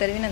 தெரிவினா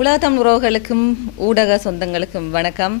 உலகத்தமிழ் உறவுகளுக்கும் ஊடக சொந்தங்களுக்கும் வணக்கம்.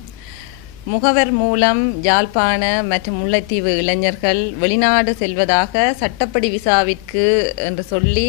முகவர் மூலம் யாழ்ப்பாண மற்றும் முல்லைத்தீவு இளைஞர்கள் வெளிநாடு செல்வதாக சட்டப்படி விசாவிற்கு என்று சொல்லி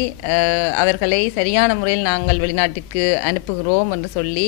அவர்களை சரியான முறையில் நாங்கள் வெளிநாட்டிற்கு அனுப்புகிறோம் என்று சொல்லி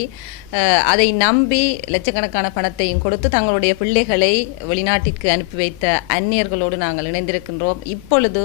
அதை நம்பி லட்சக்கணக்கான பணத்தையும் கொடுத்து தங்களுடைய பிள்ளைகளை வெளிநாட்டிற்கு அனுப்பி வைத்த அந்நியர்களோடு நாங்கள் இணைந்திருக்கின்றோம். இப்பொழுது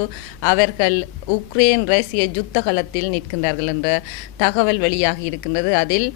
அவர்கள் உக்ரைன் ரஷ்ய யுத்த களத்தில் நிற்கின்றார்கள் என்ற தகவல் வெளியாகி இருக்கின்றது. அதில்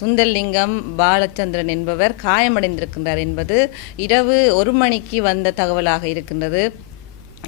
சுந்தர்லிங்கம் பாலச்சந்திரன் என்பவர் காயமடைந்திருக்கின்றார் என்பது இரவு 1 மணிக்கு வந்த தகவலாக இருக்கின்றது.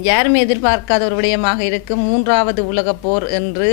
யாருமே எதிர்பார்க்காத ஒரு விடயமாக இருக்கும். 3வது உலகப் போர் என்று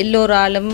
எல்லோராலும்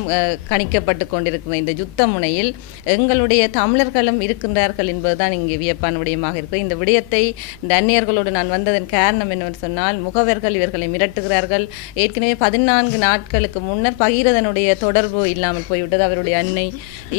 கணிக்கப்பட்டு கொண்டிருக்கிற இந்த யுத்த முனையில் எங்களுடைய தமிழர்களும் இருக்கின்றார்கள் என்பதுதான் இங்கே வியப்பான விடயமாக இருக்கிறது. இந்த விடயத்தை இந்த அந்நியர்களோடு நான் வந்ததன் காரணம் என்னவென்று சொன்னால், முகவர்கள் இவர்களை மிரட்டுகிறார்கள். ஏற்கனவே 14 நாட்களுக்கு முன்னர் பகீரதனுடைய தொடர்பு இல்லாமல் போய்விட்டது. அவருடைய அன்னை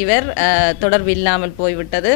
இவர் தொடர்பு இல்லாமல் போய்விட்டது.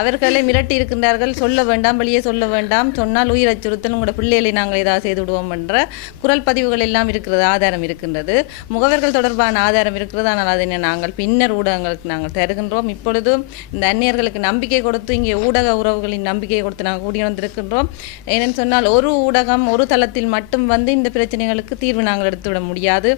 அவர்களை மிரட்டி இருக்கின்றார்கள். சொல்ல வேண்டாம், வெளியே சொல்ல வேண்டாம், சொன்னால் உயிர் அச்சுறுத்தல், உங்களோட பிள்ளைகளை நாங்கள் ஏதாவது செய்து விடுவோம் என்ற குரல் பதிவுகள் எல்லாம் இருக்கிறது, ஆதாரம் இருக்கின்றது. முகவர்கள் தொடர்பான ஆதாரம் இருக்கிறது. ஆனால் அதனை நாங்கள் பின்னர் ஊடகங்களுக்கு நாங்கள் தருகின்றோம். இப்பொழுதும் இந்த அந்நியர்களுக்கு நம்பிக்கை கொடுத்து இங்கே ஊடக உறவுகளின் நம்பிக்கையை கொடுத்து நாங்கள் கூடி வந்திருக்கின்றோம். ஏனென்னு சொன்னால் ஒரு ஊடகம் ஒரு தளத்தில் மட்டும் வந்து இந்த பிரச்சனைகளுக்கு தீர்வு நாங்கள் எடுத்துவிட முடியாது.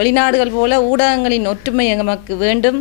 வெளிநாடுகள் போல ஊடகங்களின் ஒற்றுமை எமக்கு வேண்டும்.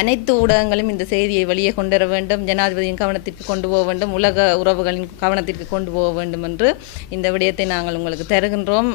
அனைத்து ஊடகங்களும் இந்த செய்தியை வெளியே கொண்டு வர வேண்டும், ஜனாதிபதியின் கவனத்திற்கு கொண்டு போக வேண்டும், உலக உறவுகளின் கவனத்திற்கு கொண்டு போக வேண்டும் என்று இந்த விடயத்தை நாங்கள் உங்களுக்கு தருகின்றோம்.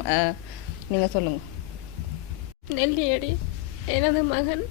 நீங்கள் சொல்லுங்கள். நெல்லியடி எனது மகன்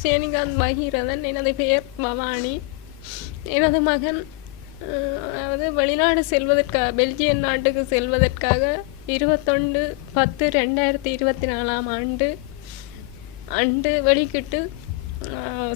சேனிகாந்த் பகீரதன், எனது பெயர் பவானி. எனது மகன் அதாவது வெளிநாடு செல்வதற்காக, பெல்ஜியம் நாட்டுக்கு செல்வதற்காக 21/10/2024 அன்று வெளிக்கிட்டு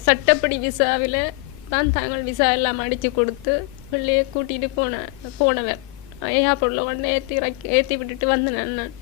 சட்டப்படி விசாவில் தான் தாங்கள் விசா எல்லாம் அடித்து கொடுத்து பிள்ளையை கூட்டிகிட்டு போனவர் ஏர்போர்ட்டில் கொண்டு ஏற்றி விட்டுட்டு வந்தேன் நான்.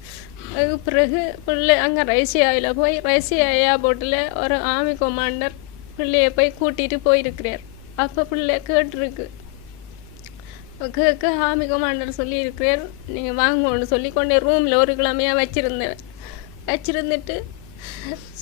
அதுக்கு பிறகு பிள்ளை அங்கே ரஷ்யாவில் போய் ரஷ்யா ஏர்போர்ட்டில் ஒரு ஆர்மி கமாண்டர் பிள்ளையை போய் கூட்டிகிட்டு போயிருக்கிறார். அப்போ பிள்ளை கேட்டுருக்கு. கேட்க ஆர்மி கமாண்டர் சொல்லியிருக்கிறார், நீங்கள் வாங்கன்னு சொல்லி கொண்டு ரூமில் ஒரு கிழமையாக வச்சுருந்துட்டு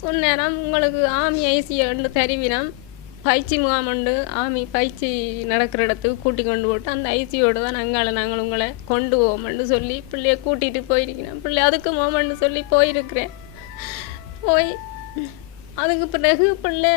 சொன்னேராம், உங்களுக்கு ஆர்மி ஐசின்னு தருவினம் பயிற்சி முகாம் உண்டு, ஆர்மி பயிற்சி நடக்கிற இடத்துக்கு கூட்டி கொண்டு போட்டு அந்த ஐசியோடு தான் நாங்கள் உங்களை கொண்டு போவோம்னு சொல்லி பிள்ளைய கூட்டிகிட்டு போயிருக்கிறேன். பிள்ளை அதுக்கு போவோம்னு சொல்லி போயிருக்கிறேன். போய் அதுக்கு பிறகு பிள்ளை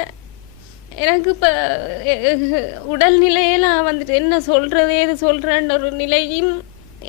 எனக்கு இப்போ உடல்நிலையெல்லாம் வந்துட்டு என்ன சொல்கிறது ஏது சொல்கிறேன்ற ஒரு நிலையும்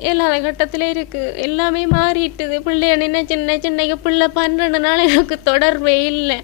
இல்லாத கட்டத்தில் இருக்குது. எல்லாமே மாறிட்டுது. பிள்ளைய நினைக்கு பிள்ளை 12 நாள் எனக்கு தொடர்பே இல்லை.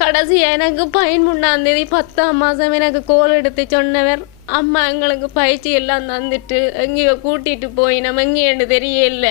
கடைசியாக எனக்கு 13ஆம் தேதி 10ஆம் மாதம் எனக்கு கோல் எடுத்து சொன்னவர், அம்மா எங்களுக்கு பயிற்சி எல்லாம் தந்துட்டு எங்கேயோ கூட்டிகிட்டு போய் நம்ம எங்கேன்னு தெரியல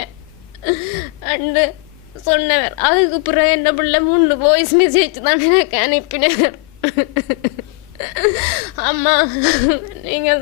அண்டு சொன்னவர். அதுக்கு பிறகு என்ன பிள்ளை 3 வாய்ஸ் மெசேஜ் தான் எனக்கு அனுப்பினவர். அம்மா நீங்கள்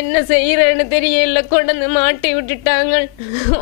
என்ன செய்கிறேன்னு தெரியல, கொண்டு மாட்டி விட்டுட்டாங்க,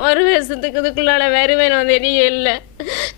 1 வருஷத்துக்கு இதுக்குள்ளால வருவேனோ தெரியல,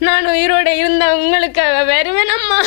நான் உயிரோட இருந்தா உங்களுக்காக வருவேன் அம்மா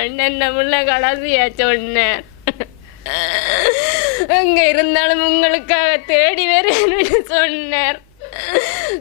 அண்ணன் முள்ள கடைசியா சொன்னேன். எங்க இருந்தாலும் உங்களுக்காக தேடி வருவேன்னு சொன்னார்.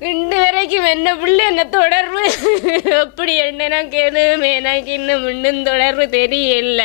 இன்று வரைக்கும் என்ன பிள்ளை என்ன தொடர்பு எப்படி எனக்கு எதுவுமே எனக்கு இன்னும் தொடர்பு தெரியல.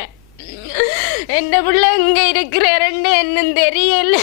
என்ன பிள்ளை எங்க இருக்கிறாருன்னு என்னன்னு தெரியல.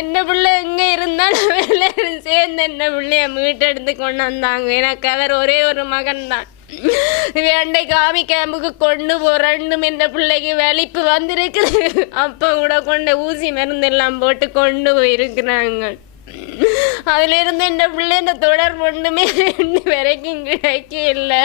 என்ன பிள்ளை எங்க இருந்தாலும் எல்லாரும் சேர்ந்து என்ன பிள்ளைய மீட்டெடுத்து கொண்டு வந்தாங்க. எனக்கு அவர் ஒரே ஒரு மகன் தான். அன்றைக்கு ஆர்மி கேம்புக்கு கொண்டு போறேன்னு என்ற பிள்ளைக்கு வலிப்பு வந்திருக்குது. அப்போ கூட கொண்டு ஊசி மருந்தெல்லாம் போட்டு கொண்டு போயிருக்கிறாங்க. அதுல இருந்து என் பிள்ளை இந்த தொடர்பு ஒன்றுமே வரைக்கும் கிடைக்க இல்லை.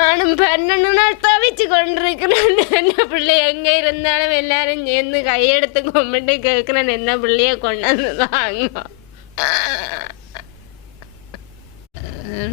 நானும் 12 நாள் தவிச்சு கொண்டிருக்கிறேன். என்ன பிள்ளை எங்க இருந்தாலும் எல்லாரும் சேர்ந்து கையெடுத்து கும்பிட்டு கேட்கிறேன், என்ன பிள்ளைய கொண்டாந்து தாங்க.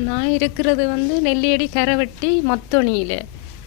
நான் இருக்கிறது நெல்லியடி கரவட்டி மத்தொனியில்.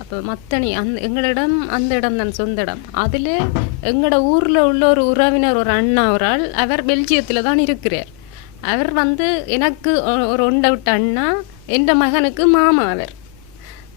அப்போ மத்தனி எங்களிடம் அந்த இடம் தான் சொந்த இடம். அதில் எங்களோட ஊரில் உள்ள ஒரு உறவினர் ஒரு அண்ணா ஒரு ஆள் அவர் பெல்ஜியத்தில் தான் இருக்கிறார். அவர் எனக்கு ஒரு ஒண்டை விட்ட அண்ணா என் மகனுக்கு மாமா அவர்.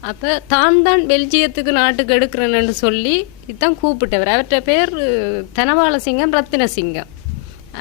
அப்போ தான் பெல்ஜியத்துக்கு நாட்டுக்கு எடுக்கிறேன்னு சொல்லி இதுதான் கூப்பிட்டவர். அவர்கிட்ட பேர் தனபாலசிங்கம் ரத்தினசிங்கம்.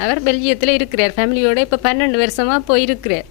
அவர் பெல்ஜியத்தில் இருக்கிறார் ஃபேமிலியோடு. இப்போ 12 வருஷமாக போயிருக்கிறார்.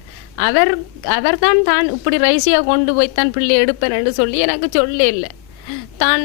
அவர் தான் இப்படி ரைசியாக கொண்டு போய் தான் பிள்ளை எடுப்பேன்னு சொல்லி எனக்கு சொல்ல இல்லை. தான்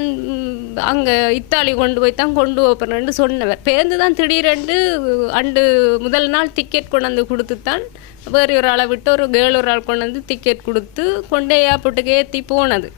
அங்கே இத்தாலி கொண்டு போய் தான் கொண்டு வைப்பேன்னு சொன்னவர். பேருந்து தான் திடீரென்று முதல் நாள் டிக்கெட் கொண்டாந்து கொடுத்து தான் வேறு ஒரு ஆளை விட்டு ஒரு கேர்ள் ஒரு ஆள் கொண்டு வந்து டிக்கெட் கொடுத்து கொண்டே ஏர்போர்ட்டுக்கு ஏற்றி போனது.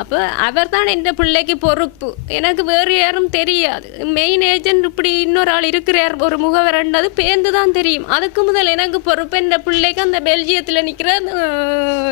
அப்போ அவர் தான் என் பிள்ளைக்கு பொறுப்பு. எனக்கு வேறு யாரும் தெரியாது. மெயின் ஏஜென்ட் இப்படி இன்னொரு ஆள் இருக்கிறார் ஒரு முகவரண்டது பேருந்து தான் தெரியும். அதுக்கு முதல் எனக்கு பொறுப்பு என் பிள்ளைக்கு அந்த பெல்ஜியத்தில் நிற்கிற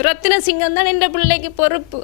ரத்தினசிங்கம் தான் என் பிள்ளைக்கு பொறுப்பு.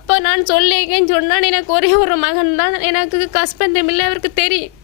அப்போ நான் சொல்லிக்கேன்னு சொன்னால் எனக்கு ஒரே ஒரு மகன் தான். எனக்கு ஹஸ்பண்டும் இல்லை அவருக்கு தெரியும்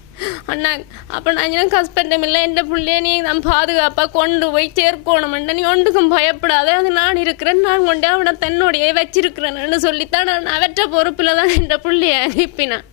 அண்ணா. அப்போ நான் எனக்கு ஹஸ்பண்டும் இல்லை என் பிள்ளைய நீ நான் பாதுகாப்பாக கொண்டு போய் சேர்க்கணுமெண்ட நீ ஒன்றுக்கும் பயப்படாத அது நான் இருக்கிறேன் நான் கொண்டே அவனை தன்னுடைய வச்சிருக்கிறேன்னு சொல்லித்தான் நான் அவற்ற பொறுப்பில் தான் என் பிள்ளைய அனுப்பினான்.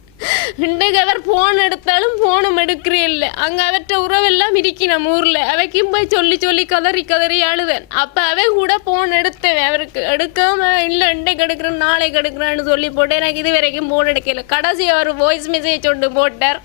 இன்றைக்கு அவர் ஃபோன் எடுத்தாலும் ஃபோனும் எடுக்கிறே இல்லை. அங்கே அவற்ற உறவெல்லாம் இருக்கி நம்ம ஊரில் அவைக்கும் போய் சொல்லி கதறி அழுவேன். அப்போ அவை கூட ஃபோன் எடுத்தேன். அவருக்கு எடுக்காம இல்லை இன்றைக்கு எடுக்கிறேன் நாளைக்கு எடுக்கிறேன்னு சொல்லி போட்டேன். எனக்கு இது வரைக்கும் ஃபோன் எடுக்கல. கடைசி அவர் வாய்ஸ் மெசேஜ் கொண்டு போட்டார்.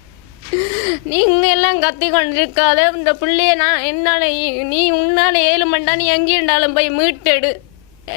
நீங்கள் எல்லாம் கத்தி கொண்டிருக்காத இந்த பிள்ளைய நான் என்னால் நீ உன்னால் 7 மண்டா நீ எங்கேண்டாலும் போய் மீட்டெடு.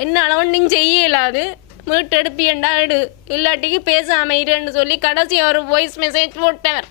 என்னால் ஒன்றும் செய்யலாது மீட்டெடுப்பியண்டா எடு இல்லாட்டிக்கு பேசாம இருன்னு சொல்லி கடைசி ஒரு வாய்ஸ் மெசேஜ் போட்டவர்.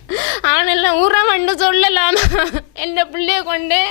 ஆனெல்லாம் உறவண்டு சொல்லலாமா என் பிள்ளைய கொண்டே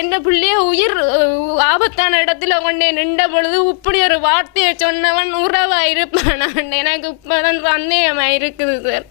என் பிள்ளைய உயிர் ஆபத்தான இடத்துல கொண்டே நின்ற பொழுது இப்படி ஒரு வார்த்தையை சொன்னவன் உறவா இருப்பானான். எனக்கு இப்போதான் சந்தேகமாக இருக்குது சார்.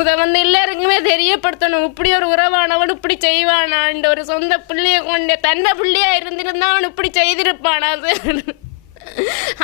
இதை எல்லாருக்குமே தெரியப்படுத்தணும். இப்படி ஒரு உறவானவன் இப்படி செய்வானான். ஒரு சொந்த பிள்ளைய கொண்டு தன்னை பிள்ளையா இருந்திருந்தா அவன் இப்படி செய்திருப்பானா சார்.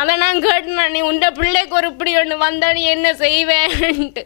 அதை நான் கேட்டேன். நீ உண்ட பிள்ளைக்கு ஒரு இப்படி ஒன்று வந்தா நீ என்ன செய்வேன்ட்டு.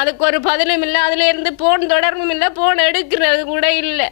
அதுக்கு ஒரு பதிலும் இல்லை. அதுல இருந்து போன் தொடர்பும் இல்லை. போன் எடுக்கிறது கூட இல்லை.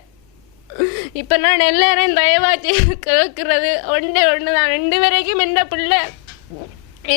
இப்போ நான் எல்லாரையும் தயவாச்சு கேட்கறது ஒன்று தான். 2 வரைக்கும் என்ன பிள்ளை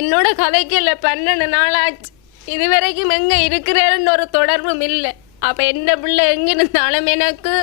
என்னோட கதைக்கு இல்லை. 12 நாள் ஆச்சு. இது வரைக்கும் எங்கே இருக்கிறேன்னு ஒரு தொடர்பும் இல்லை. அப்போ என்ன பிள்ளை எங்கே இருந்தாலும் எனக்கு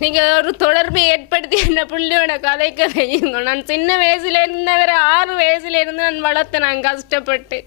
நீங்கள் ஒரு தொடர்பை ஏற்படுத்தி என்ன பிள்ளையோட கதைக்க வையுங்க. நான் சின்ன வயசுல இருந்தவரை 6 வயசுல இருந்து நான் வளர்த்தேன். நான் கஷ்டப்பட்டு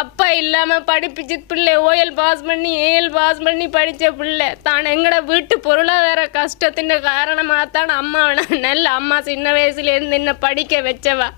அப்பா இல்லாமல் படிப்பிச்சு பிள்ளை OL பாஸ் பண்ணி AL பாஸ் பண்ணி படித்த பிள்ளை தான். எங்களோட வீட்டு பொருளாதார கஷ்டத்தின் காரணமாக தான் அம்மாவை நல்ல அம்மா சின்ன வயசுலேருந்து என்ன படிக்க வச்சவா.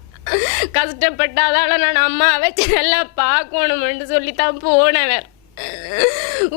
கஷ்டப்பட்டாதால நான் அம்மா வச்சு நல்லா பார்க்கணும்னு சொல்லித்தான் போனவர்.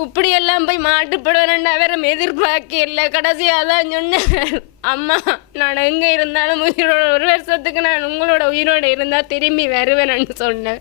இப்படியெல்லாம் போய் மாட்டுப்படுவேன் அவரை எதிர்பார்க்க இல்லை. கடைசியாக தான் சொன்னவர், அம்மா நான் எங்கே இருந்தாலும் உயிரோட 1 வருஷத்துக்கு நான் உங்களோட உயிரோடு இருந்தால் திரும்பி வருவேன்னு சொன்னேன்.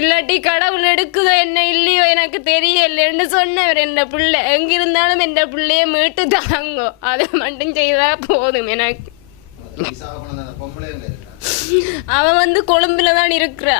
இல்லாட்டி கடவுள் எடுக்குதோ என்ன இல்லையோ எனக்கு தெரியலைன்னு சொன்னவர். என் பிள்ளை எங்கே இருந்தாலும் என் பிள்ளைய மீட்டு தாங்கோ. அதை மட்டும் செய்தால் போதும் எனக்கு. அவன் கொழும்புல தான் இருக்கிறா.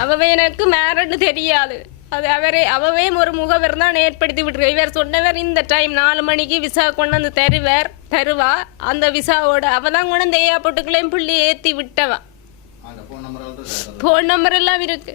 அவ எனக்கு மேரட் தெரியாது. அது அவவே ஒரு முகவர் தான் ஏற்படுத்தி விட்டுருக்க. இவர் சொன்னவர் இந்த டைம் 4 மணிக்கு விசா கொண்டு வந்து தருவா. அந்த விசாவோட அவ தான் கொண்டு வந்து ஏர்போர்ட்டுக்குள்ளேயும் புள்ளி ஏற்றி விட்டவா. ஃபோன் நம்பர் எல்லாம் இருக்கு.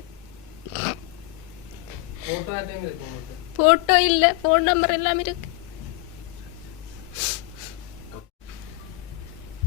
போட்டோ இல்லை, ஃபோன் நம்பர் எல்லாம் இருக்கு.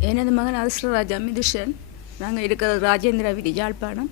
எனது மகன் அதிர்ஷ்டராஜா மிதுஷன். நாங்கள் இருக்கிறது ராஜேந்திர வீதி யாழ்ப்பாணம்.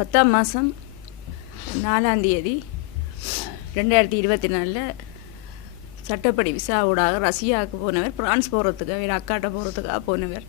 10ஆம் மாதம் 4ஆம் தேதி 2024 சட்டப்படி விசாவோடாக ரஷ்யாவுக்கு போனவர். பிரான்ஸ் போகிறதுக்கு அவர் அக்காட்ட போகிறதுக்காக போனவர்.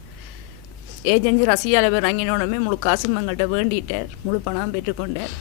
ஏஜென்சி ரஷ்யாவில் போய் இறங்கினோடனே முழு காசும் எங்கள்கிட்ட வேண்டிட்டார். முழு பணம் பெற்றுக்கொண்டார்.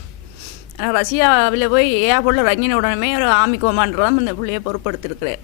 ஆனால் ரஷ்யாவில் போய் ஏர்போர்ட்டில் இறங்கின உடனே ஒரு ஆர்மி கமாண்டர் தான் இந்த பிள்ளையை பொறுப்படுத்திருக்கிறார்.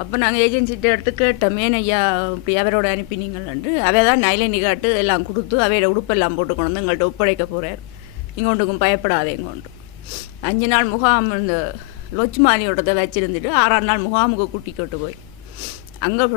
அப்போ நாங்கள் ஏஜென்சிட்ட எடுத்து கேட்டோம், ஏன் ஐயா இப்படி அவரோட அனுப்பினீங்கள்ன்ட்டு. அவை தான் நைலனி காட்டு எல்லாம் கொடுத்து அவையோட உடுப்பெல்லாம் போட்டு கொண்டு வந்து எங்கள்கிட்ட ஒப்படைக்க போகிறார். இங்கே ஒன்றுக்கும் பயப்படாதே. இங்கே ஒன்று 5 நாள் முகாம் இந்த லொச்மானியோடதை வச்சுருந்துட்டு 6ஆம் நாள் முகாமுக்கு கூட்டிக்கிட்டு போய் அங்கே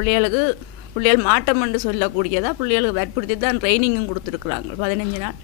பிள்ளைகள் மாட்டம்னு சொல்லக்கூடியதாக பிள்ளைகளுக்கு வற்புறுத்தி தான் ட்ரைனிங்கும் கொடுத்துருக்குறாங்க. 15 நாள்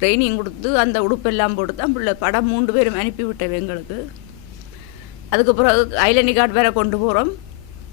ட்ரைனிங் கொடுத்து அந்த உடுப்பெல்லாம் போட்டு தான் பிள்ளை படம் 3 பேரும் அனுப்பிவிட்டவை எங்களுக்கு. அதுக்கப்புறம் ஐலனி கார்டு வேறு கொண்டு போகிறோம்,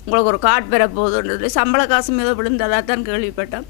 உங்களுக்கு ஒரு கார்டு வேற போகுதுன்றது சம்பள காசும் ஏதோ விழுந்ததாக தான் கேள்விப்பட்டோம்.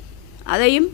அதையும்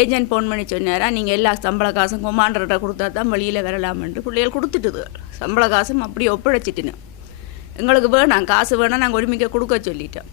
ஏஜென்ட் ஃபோன் பண்ணி சொன்னாரா நீங்கள் எல்லா சம்பள காசும் கொமாண்டர்கிட்ட கொடுத்தா தான் வெளியில் வரலாமென்று பிள்ளைகள் கொடுத்துட்டுது. சம்பள காசும் அப்படியே ஒப்படைச்சிட்டுன்னு எங்களுக்கு வேணாம், காசு வேணாம், நாங்கள் ஒருமிக்க கொடுக்க சொல்லிட்டோம்.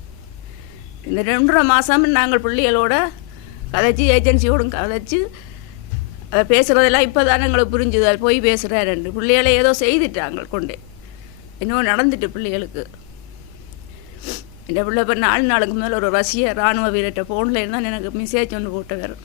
இந்த 2.5 மாதம் நாங்கள் பிள்ளைகளோட கதைச்சி ஏஜென்சியோடும் கதைச்சி அதை பேசுகிறதெல்லாம் இப்போ தானே எங்களுக்கு புரிஞ்சுது. அது போய் பேசுகிறாரு பிள்ளைகளை ஏதோ செய்துட்டாங்க கொண்டு இன்னும் நடந்துட்டு பிள்ளைகளுக்கு. இந்த பிள்ளை இப்போ 4 நாளுக்கு முதல்ல ஒரு ரஷ்ய இராணுவ வீரர்கிட்ட ஃபோனில் இருந்தால் எனக்கு மெசேஜ் ஒன்று போட்டவர்,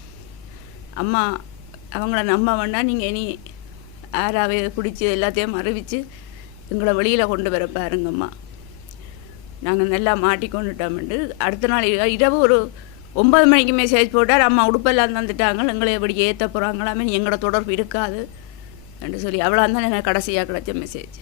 அம்மா அவங்கள நம்ப வேண்டாம், நீங்கள் இனி யாராவே பிடிச்சி எல்லாத்தையும் அறிவித்து எங்களை வெளியில் கொண்டு வர பாருங்கம்மா, நாங்கள் நல்லா மாட்டிக்கொண்டுட்டோம்ட்டு. அடுத்த நாள் இரவு ஒரு 9 மணிக்கு மெசேஜ் போட்டார், அம்மா உடுப்பெல்லாம் தந்துட்டாங்க, எங்களை எப்படி ஏற்ற போகிறாங்களாமே, எங்களோட தொடர்பு இருக்காது என்று சொல்லி. அவ்வளோ தான் எனக்கு கடைசியாக கிடைச்ச மெசேஜ்.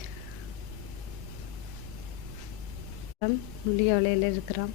முள்ளிய வேலையில் இருக்கிறோம்.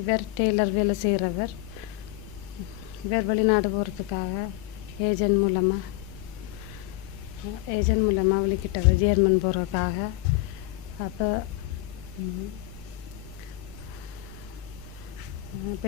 இவர் டெய்லர் வேலை செய்கிறவர். இவர் வெளிநாடு போகிறதுக்காக ஏஜென்ட் மூலமாக வெளிக்கிட்டவர் ஜெர்மன் போகிறதுக்காக. அப்போ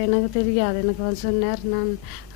எனக்கு தெரியாது. எனக்கு வந்து சொன்னார், நான்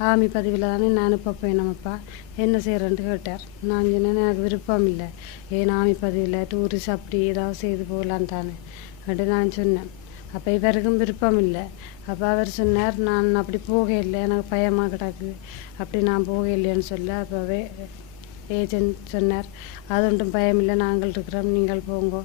ஆர்மி பதிவில் தானே நான் அனுப்ப போயினப்பா, என்ன செய்கிறேன்ட்டு கேட்டார். நான் சொன்னேன், எனக்கு விருப்பம் இல்லை, ஏன் ஆர்மி பதிவில் டூரிஸ்ட் அப்படி ஏதாவது செய்து போகலான் தானே அப்படி நான் சொன்னேன். அப்போ இவருக்கும் விருப்பம் இல்லை. அப்போ அவர் சொன்னார், நான் அப்படி போக இல்லை, எனக்கு பயமாக கிடக்கு, அப்படி நான் போக இல்லைன்னு சொல்ல. அப்போவே ஏஜென்ட் சொன்னார், அது ஒன்றும் பயம் இல்லை, நாங்கள் இருக்கிறோம், நீங்கள் போங்க,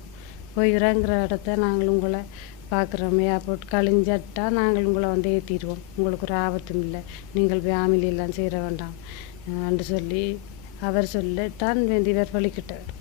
போய் இறங்குற இடத்த நாங்கள் உங்களை பார்க்குறோம், ஏர்போர்ட் கழிஞ்சட்டா நாங்கள் உங்களை வந்து ஏற்றிடுவோம், உங்களுக்கு ஒரு ஆபத்தும் இல்லை, நீங்கள் ஃபேமிலியெல்லாம் சேர வேண்டாம் என்று சொல்லி அவர் சொல்லி தான் இவர் வெளிக்கிட்டவர்.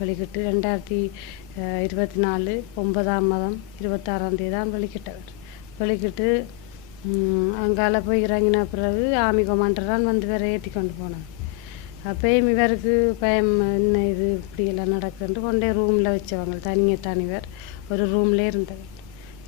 வெளிக்கிட்டு 2024 9ஆம் மாதம் 26ஆம் தேதி தான் வெளிக்கிட்டவர். வெளிக்கிட்டு அங்கால போய் இறங்கின பிறகு ஆர்மி கமாண்டர் தான் வந்து வேற ஏற்றி கொண்டு போனார். அப்பயும் இவருக்கு பயம், என்ன இது இப்படியெல்லாம் நடக்குன்ட்டு கொண்டே ரூமில் வச்சவங்க, தனிவர் ஒரு ரூம்லேயே இருந்தவர்,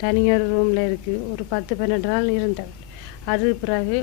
தனியார் ரூமில் இருக்குது, ஒரு 10-12 நாள் இருந்தவர். அது பிறகு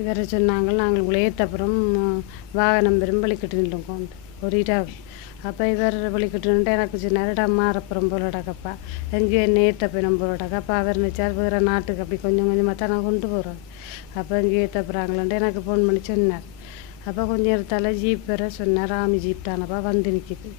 இவரை சொன்னாங்க, நாங்கள் உங்களை ஏற்றப்புறம் வாகனம் பெரும் வெளிக்கிட்டு நின்றோம் ஒரு இரவு. அப்போ இவர் வெளிக்கிட்டு நின்று எனக்கு சொன்னார், மாறப்புறம் போலடாக்கப்பா, எங்கேயும் என்ன ஏற்ற போயிடும் போலடாக்கா. அப்போ அவர் நினச்சார் வேறு நாட்டுக்கு அப்படி கொஞ்சம் கொஞ்சமாக தான் நான் கொண்டு போகிறேன், அப்போ இங்கே ஏற்ற போகிறாங்களேன்ட்டு எனக்கு ஃபோன் பண்ணி சொன்னார். அப்போ கொஞ்சம் இடத்தால ஜீப் வேற சொன்னார், ஆர்மி ஜீப் தானப்பா வந்து நிற்கிது,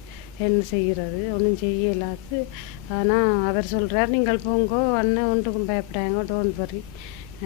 என்ன செய்கிறது, ஒன்றும் செய்யலாது. ஆனால் அவர் சொல்கிறார், நீங்கள் போங்கோ அண்ணன் ஒன்றுக்கும் பயப்படாங்க, டோன்ட் வரி,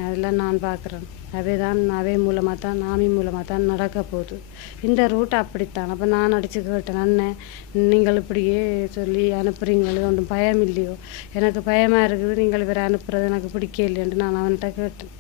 அதெல்லாம் நான் பார்க்குறேன், அவை மூலமாக தான் ஆர்மி மூலமாக தான் நடக்க போகுது, இந்த ரூட் அப்படித்தான். அப்போ நான் அடித்து கேட்டேன், அண்ணன் நீங்கள் இப்படியே சொல்லி அனுப்புகிறீங்களே, ஒன்றும் பயம் இல்லையோ, எனக்கு பயமாக இருக்குது, நீங்கள் இவரை அனுப்புறது எனக்கு பிடிக்க இல்லைன்ட்டு நான் அவன்கிட்ட கேட்டேன்.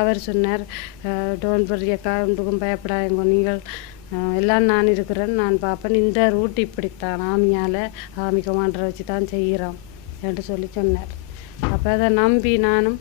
அவர் சொன்னார், டோன்ட் வரி அக்கா, ஒன்றுக்கும் பயப்படாங்க, நீங்கள் எல்லாம் நான் இருக்கிறேன், நான் பார்ப்பேன், இந்த ரூட் இப்படித்தான், ஆர்மி கமாண்டரை வச்சு தான் செய்கிறோம் என்று சொல்லி சொன்னார். அப்போ அதை நம்பி நானும்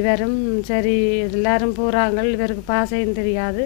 இவரும் சரி எல்லாரும் போகிறாங்க, இவருக்கு பாசையும் தெரியாது,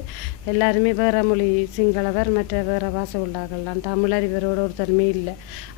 எல்லாருமே வேறு மொழி, சிங்களவர் மற்ற வேறு பாசை உள்ளாகலாம், தமிழர் இவரோட ஒருத்தருமே இல்லை.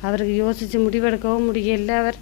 அவருக்கு யோசித்து முடிவெடுக்கவும் முடியல. அவர்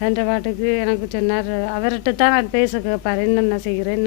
தன் பாட்டுக்கு எனக்கு சொன்னார், அவர்கிட்ட தான் நான் பேச கேட்பார், என்னென்ன செய்கிறேன்.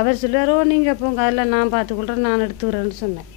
அவர் சொல்லுவார், நீங்கள் போங்க, அதில் நான் பார்த்துக்கொள்கிறேன், நான் எடுத்துக்கிறேன்னு சொன்னேன்.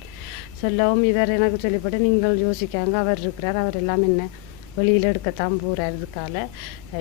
சொல்லவும் இவர் எனக்கு சொல்லிப்பட்டு, நீங்கள் யோசிக்காங்க, அவர் இருக்கிறார், அவர் எல்லாம் என்ன வெளியில் எடுக்கத்தான் போகிறார்,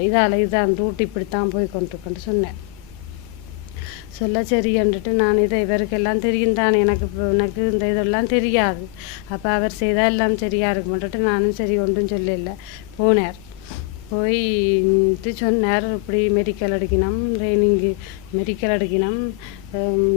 இதுதான் ரூட் இப்படித்தான் போய் கொண்டு சொன்னேன். சொல்ல சரின்ட்டு நான் இதை இவருக்கெல்லாம் தெரியும் தானே, எனக்கு இந்த இதெல்லாம் தெரியாது. அப்போ அவர் செய்தால் எல்லாம் சரியாக இருக்க மாட்டேன்ட்டு நானும் சரி ஒன்றும் சொல்லல. போனார், போயிட்டு சொன்னார், இப்படி மெடிக்கல் அடிக்கணும், மெடிக்கல் அடிக்கணும்,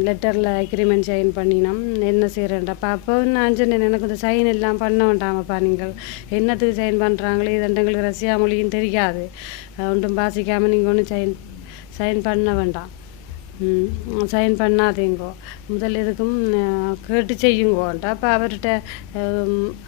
லெட்டரில் அக்ரிமெண்ட் சைன் பண்ணினோம், என்ன செய்கிறேன்டாப்பா. அப்போ நான் சொன்னேன், எனக்கு இந்த சைன் எல்லாம் பண்ண வேண்டாமப்பா, நீங்கள் என்னத்துக்கு சைன் பண்ணுறாங்களே, இது எங்களுக்கு ரஷ்யா மொழியும் தெரியாது, ஒன்றும் பாசிக்காமல் நீங்கள் ஒன்றும் சைன் பண்ண வேண்டாம், சைன் பண்ணாதீங்கோ, முதல் இதுக்கும் கேட்டு செய்யுங்கோன்ட்டு. அப்போ அவர்கிட்ட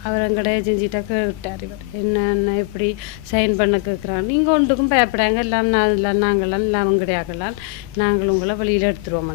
அவர் எங்கட ஏஜென்சிட்ட கேட்டார், இவர் என்னென்ன இப்படி சைன் பண்ண கேட்குறாங்க, நீங்கள் ஒன்றுக்கும் பயப்படாங்க, எல்லாம் நாங்களாம் எல்லாம் அவங்கடையாக்கலாம், நாங்கள் உங்களை வெளியில் எடுத்துருவோம்,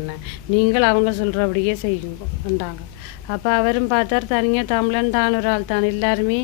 நீங்கள் அவங்க சொல்கிறபடியே செய்யுங்கோன்றாங்க. அப்போ அவரும் பார்த்தார், தனியாக தமிழன் தான் ஒரு ஆள் தான், எல்லாருமே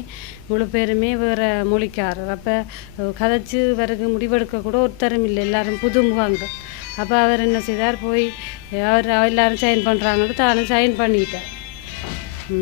முழு பேருமே வேறு மொழிக்காரர். அப்போ கதைச்சி பிறகு முடிவெடுக்க கூட ஒருத்தரும் இல்லை, எல்லாரும் புதுமுகங்கள். அப்போ அவர் என்ன செய்தார், போய் அவர் எல்லாரும் சைன் பண்ணுறாங்கன்னு தானும் சைன் பண்ணிட்டார்.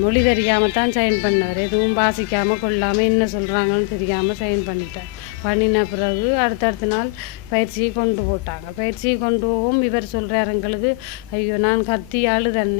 மொழி தெரியாமல் தான் சைன் பண்ணவர். எதுவும் வாசிக்காமல் கொள்ளாமல் என்ன சொல்கிறாங்கன்னு தெரியாமல் சைன் பண்ணிட்டார். பண்ணின பிறகு அடுத்தடுத்த நாள் பயிற்சியை கொண்டு போட்டாங்க. பயிற்சியை கொண்டு போகவும் இவர் சொல்கிறார் எங்களுக்கு, ஐயோ நான் கத்தி அழுதன்,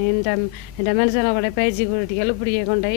இந்த மனுஷனை கூட பயிற்சி கூட்டிகள் இப்படியே கொண்டை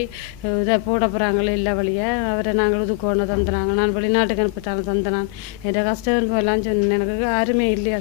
இதை போட போகிறாங்களே இல்லை வழியை அவரை நாங்கள் இதுக்கொண்டு தந்துனாங்க, நான் வெளிநாட்டுக்கு அனுப்பிட்டாங்க தந்தனான், என் கஷ்டம் போயெல்லாம் சொன்னேன். எனக்கு யாருமே இல்லை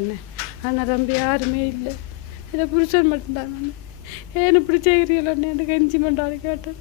அண்ணன் தம்பி யாருமே இல்லை, என்னை புருஷன் மட்டும்தான். ஏன்னு இப்படி செய்கிறீங்களே எனக்கு கெஞ்சி மண்டாடி கேட்டேன்.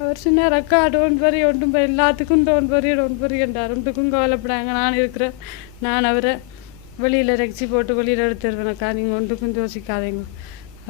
அவர் சொன்னார், அக்கா டோன் வரி ஒன்றும் எல்லாத்துக்கும் டோன் வரி என்றார். ஒன்றுக்கும் கவலைப்படாங்க, நான் இருக்கிறேன், நான் அவரை வெளியில் ரெக்சி போட்டு வெளியில் எடுத்துருவேனக்கா, நீங்கள் ஒன்றுக்கும் யோசிக்காதீங்க.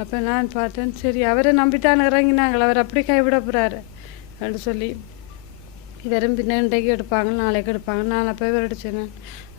அப்போ நான் பார்த்தேன், சரி அவரை நம்பித்தான் இறங்கினாங்களே, அவர் அப்படி கைவிட போகிறாரு அப்படின்னு சொல்லி இவரும் பின்ன இன்றைக்கு எடுப்பாங்க நாளைக்கு எடுப்பாங்க. நான் அப்போ இவர்கிட்ட சொன்னேன்,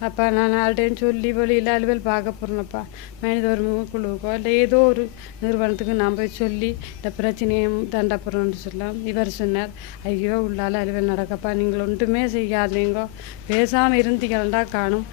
அப்பா நான் ஆள்கிட்டையும் சொல்லி வெளியில் அலுவல் பார்க்க போகிறேன்ப்பா, மனித உரிமை குழுவுக்கோ இல்லை ஏதோ ஒரு நிறுவனத்துக்கு நான் போய் சொல்லி இந்த பிரச்சனையும் தண்ட போகிறோன்னு சொல்லலாம். இவர் சொன்னார், ஐயோ உள்ளால் அலுவல் நடக்கப்பா, நீங்கள் ஒன்றுமே செய்யாதீங்கோ, பேசாமல் இருந்தீங்களா காணும்,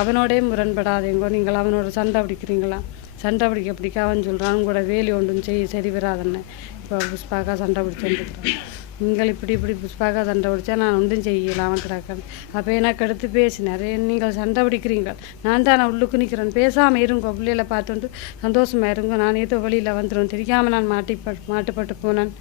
அவனோடே முரண்படாதீங்கோ, நீங்கள் அவனோட சண்டை பிடிக்கிறீங்களா, சண்டை பிடிக்க அவன் சொல்கிறான் உங்களோட வேலி ஒன்றும் சரி வராதுன்னு. இப்போ புஷ்பாக்கா சண்டை பிடிச்சுருக்குறான், நீங்கள் இப்படி புஷ்பாக்கா சண்டை பிடிச்சா நான் ஒன்றும் செய்யலாமல் கிடக்கேன். அப்போ எனக்கு எடுத்து பேசினார், நீங்கள் சண்டை பிடிக்கிறீங்க, நான் தான் உள்ளுக்கு நிற்கிறேன், பேசாமல் இருங்கோ, பிள்ளைகளை பார்த்துட்டு சந்தோஷமாக இருங்கோ, நான் ஏதோ வழியில் வந்துடுவேன், தெரியாமல் நான் மாட்டுப்பட்டு போனேன்,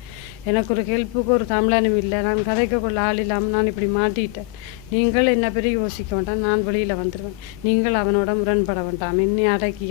எனக்கு ஒரு ஹெல்ப்புக்கு ஒரு தமிழனும் இல்லை, நான் கதைக்கக்குள்ள ஆள் இல்லாமல் நான் இப்படி மாட்டிட்டேன், நீங்கள் என்ன பெரிய யோசிக்க வேண்டாம், நான் வெளியில் வந்துடுவேன், நீங்கள் அவனோட முரண்பட வேண்டாம். என்னை அடக்கி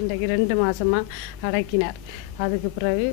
இன்றைக்கு 2 மாதமாக அடக்கினார். அதுக்கு பிறகு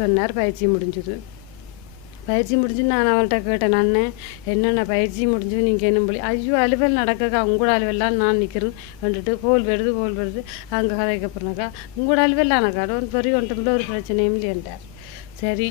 சொன்னார் பயிற்சி முடிஞ்சுது. பயிற்சி முடிஞ்சு நான் அவன்கிட்ட கேட்டேன், அண்ணன் என்னென்ன பயிற்சி முடிஞ்சு நீங்கள் என்ன சொல்லி, ஐயோ அலுவல் நடக்கக்கா, உங்களோட அலுவலாம் நான் நிற்கிறேன் வந்துட்டு கோல் வருது அங்கே கதைக்க போகிறேனாக்கா, உங்களோட அலுவலானக்கா பெரிய ஒன்றுமில்ல ஒரு பிரச்சனையும் இல்லைன்றார். சரி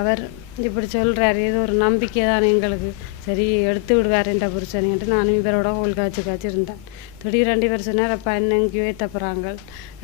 அவர் இப்படி சொல்கிறார், ஏதோ ஒரு நம்பிக்கை தான் எங்களுக்கு, சரி எடுத்து விடுவார் என்ற புருஷனின்ட்டு நானும் இவரோட கோல் காய்ச்சி இருந்தேன். திடீரெண்டு இவர் சொன்னார், அப்பா என்ன எங்கேயோ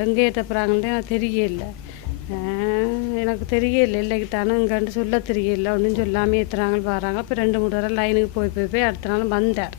எங்கே ஏற்றப்படுறாங்கன்ட்டு எனக்கு தெரியல இல்லைக்கு தானே இங்கேன்ட்டு சொல்ல தெரியல, ஒன்றும் சொல்லாமல் ஏற்றுறாங்க பாருங்க. அப்போ 2-3 தடவை லைனுக்கு போய் அடுத்த நாள் வந்தார்.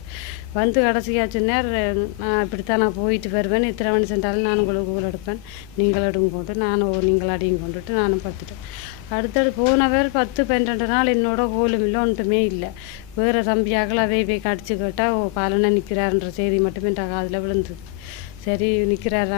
வந்து கடைசியாக சொன்னார், நான் இப்படித்தான் நான் போயிட்டு வருவேன், எத்தனை மணி சென்றாலும் நான் உங்களுக்கு கோல் எடுப்பேன், நீங்கள் எடுங்க கொண்டு நானும் நீங்கள் அடியும் கொண்டுட்டு நானும் படுத்துட்டேன். அடுத்தடுத்து போனவர் 10-12 நாள் என்னோட கோலும் இல்லை, ஒன்றுமே இல்லை. வேறு தம்பியாக்கள் அதை போய் கடிச்சு கேட்டால் பாலனை நிற்கிறாருன்ற செய்தி மட்டுமே என் காதில் விழுந்தது. சரி நிற்கிறாரு,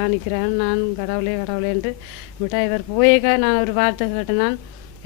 நான் கடவுளேன்ட்டு விட்டா. இவர் போயேக்கா நான் ஒரு வார்த்தை கேட்டேன், நான்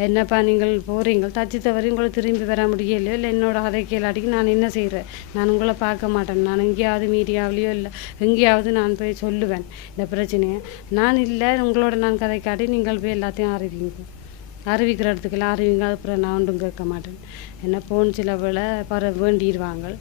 என்னப்பா நீங்கள் போகிறீங்க தச்சு தவறி உங்களை திரும்பி வர முடியலையோ இல்லை என்னோட கதை கேளாட்டிக்கு நான் என்ன செய்கிறேன், நான் உங்களை பார்க்க மாட்டேன், நான் எங்கேயாவது மீடியாவிலையோ இல்லை எங்கேயாவது நான் போய் சொல்லுவேன் இந்த பிரச்சனையை, நான் இல்லை உங்களோட நான் கதை காட்டி நீங்கள் போய் எல்லாத்தையும் அறிவிக்கிற இடத்துக்கெல்லாம் அறிவிங்க, அப்புறம் நான் ஒன்றும் கேட்க மாட்டேன், என்ன போன் சில வேலை வேண்டிடுவாங்க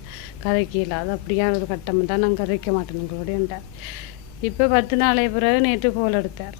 கதைக்கு இல்லாது அப்படியான ஒரு கட்டம் தான் நான் கதைக்க மாட்டேன் உங்களோடன்றார். இப்போ 10 நாளை பிறகு நேற்று கோல் எடுத்தார்.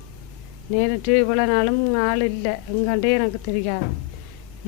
நேற்று இவ்வளோ நாளும் ஆள் இல்லை எங்கண்டே எனக்கு தெரியாது,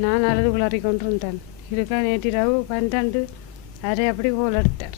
நான் அழுது குளறி கொண்டிருந்தேன். இருக்கா நேற்று இரவு 12:30 அப்படி கோல் எடுத்தார்.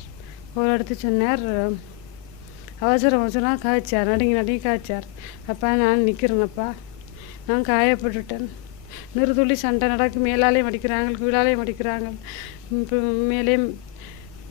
கோல் எடுத்து சொன்னார், அவசரம் காய்ச்சார், நடுங்கி காய்ச்சார். அப்பா நான் நிற்கிறேனப்பா, நான் காயப்பட்டுட்டேன், நிறுதுள்ளி சண்டை நடக்கு, மேலாலேயும் அடிக்கிறாங்க கீழாலேயும் அடிக்கிறாங்க, மேலே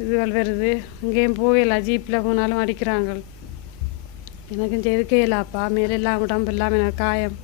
இதுகள் வருது, இங்கேயும் போகல ஜீப்பில் போனாலும் அடிக்கிறாங்க, எனக்கு எதுக்கையிலாப்பா மேலெல்லாம் உடம்பு எல்லாம் எனக்கு காயம்,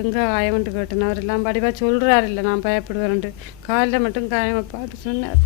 எங்கே காயம்ன்ட்டு கேட்டேன். அவர் எல்லாம் படிவாக சொல்கிறார், இல்லை நான் பயப்படுவேன்ட்டு, காலில் மட்டும் காயம் அப்பாட்டு சொன்னார்.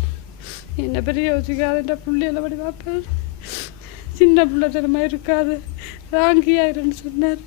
என்ன பெரிய யோசிக்காதுன்ற பிள்ளையில படிவாப்பா, சின்ன பிள்ளை தரமாக இருக்காது ராங்கியாயிருன்னு சொன்னார்.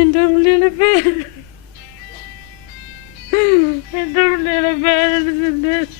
என்ற பிள்ளையில பேர் சொன்னார்.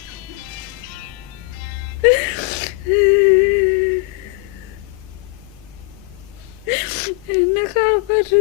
என்ன காப்பாற்று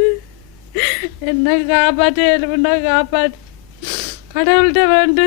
காப்பாற்று கடவுள்கிட்ட வேண்டு,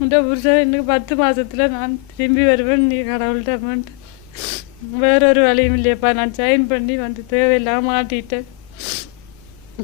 இந்த புருஷன் எனக்கு 10 மாதத்தில் நான் திரும்பி வருவேன், நீ கடவுள்கிட்ட வேண்டு, வேறொரு வழியும் இல்லையப்பா, நான் சைன் பண்ணி வந்து தேவையில்லாமல் மாட்டிட்டேன்,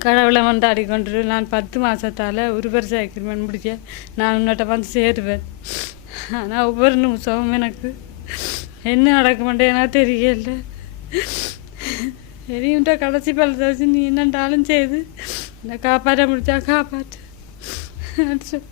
கடவுளை வந்து ஆடிக்கொண்டு நான் 10 மாதத்தால் ஒரு வருஷம் அக்ரிமெண்ட் முடிக்க நான் உன்னிட்ட வந்து சேருவேன். ஆனால் ஒவ்வொரு நிமிஷமும் எனக்கு என்ன நடக்குமெண்டே எனக்கு தெரியல. எரியும்ட்ட கடைசி பழத்தாச்சு நீ என்னண்டாலும் செய்து என்னை காப்பாற்ற முடிச்சா காப்பாற்று சொன்னேன்.